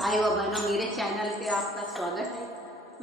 भाई व बहनों, मेरे चैनल पे आपका स्वागत है।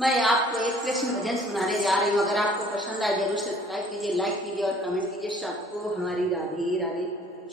मैं आपको एक कृष्ण भजन सुनाने जा रही हूँ। अगर आपको पसंद आए जरूर सब्सक्राइब कीजिए, लाइक कीजिए और कमेंट कीजिए। सबको हमारी राधे राधे।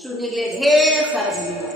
सुनने के लिए ढेर सारा धन्यवाद।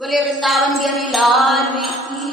बोले वृंदावन बिहारी लाल की,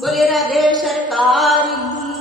बोले राधे सरकार की।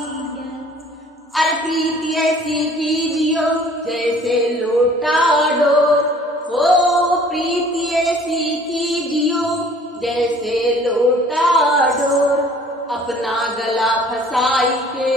अरे प्रीति ऐसी कीजियो जैसे लोटा डोर, ओ प्रीति ऐसी कीजियो जैसे लोटा डोर। अपना गला फसाई के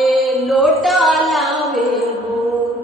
लोटा लावे मोर।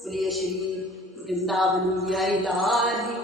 बोलिए श्री वृंदावन बिहारी लाल की।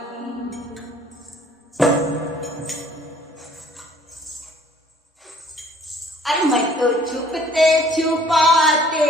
अरे मैं तो छुपते छुपाते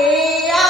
आ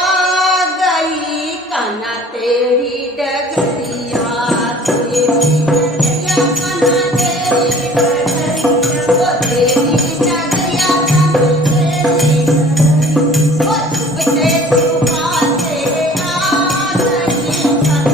गई कान्हा तेरी डगरिया, तेरी डगरिया कान्हा तेरी डगरिया, ओ तेरी डगरिया कान्हा तेरी डगरिया। ओ छुपते छुपाते आ गई कान्हा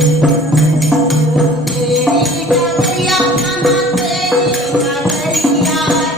तेरी डगरिया, ओ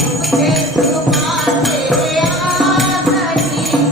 छुपते छुपाते आ गई कान्हा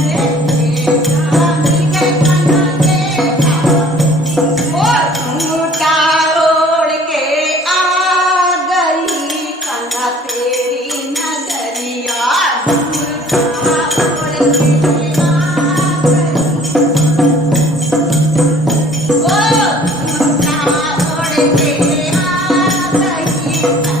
Thank you.